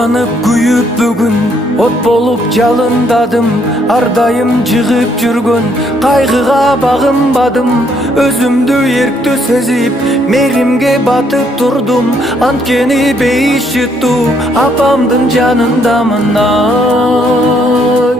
Оттанып күйүп бүгүн от болуп жалындаdım, ар дайым жыгып жүргөн кайгыга багынбадым. Өзүмдү эрктүү сезип мээримге батып турдум, анткени бейиш жыттуу апамдын жанындамын, ай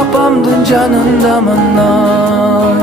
апамдын жанындамын, ай.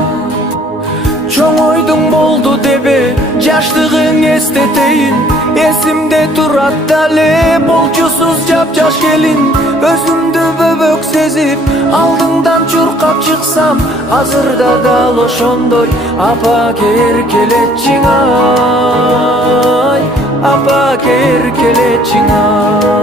Чоң ойдуң болду дебе жаштыгың эстетейин, эсимде турат дале болчусуз жапжаш келин. Өзүмдү бөбөк сезип алдыңдан чуркап чыксам, азырда дал ошондой апа эркелетчиң, ай апа эркелетчиң, ай.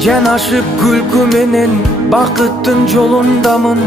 Жанашып күлкү менен бакыттын жолундамын,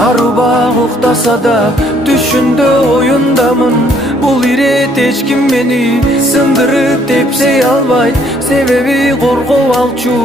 арубак уктаса да түшүндө оюндамын. Бул ирет эч ким мени сындырып тепсей албайт, себеби коргоо алчу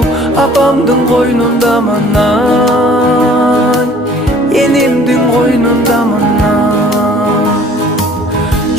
апамдын койнундамын, ай энимдин койнундамын, ай.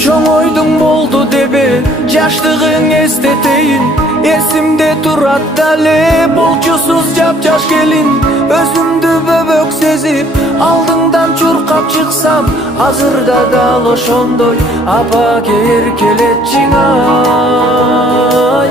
Чоң ойдуң болду дебе жаштыгың эстетейин, эсимде турат дале болчусуз жапжаш келин. Өзүмдү бөбөк сезип алдыңдан чуркап чыксам, азырда дал ошондой апа эркелетчиң, ай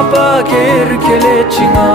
апа эркелетчиң, ай.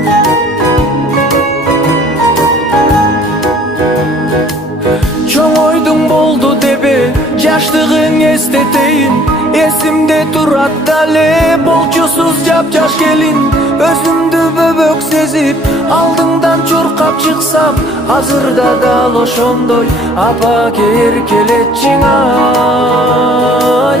Чоң ойдуң болду дебе жаштыгың эстетейин, эсимде турат дале болчусуз жапжаш келин. Өзүмдү бөбөк сезип алдыңдан чуркап чыксам, азырда дал ошондой апа эркелетчиң, ай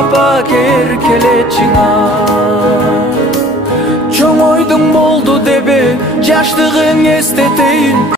апа эркелетчиң, ай. Чоң ойдуң болду дебе жаштыгың эстетейин.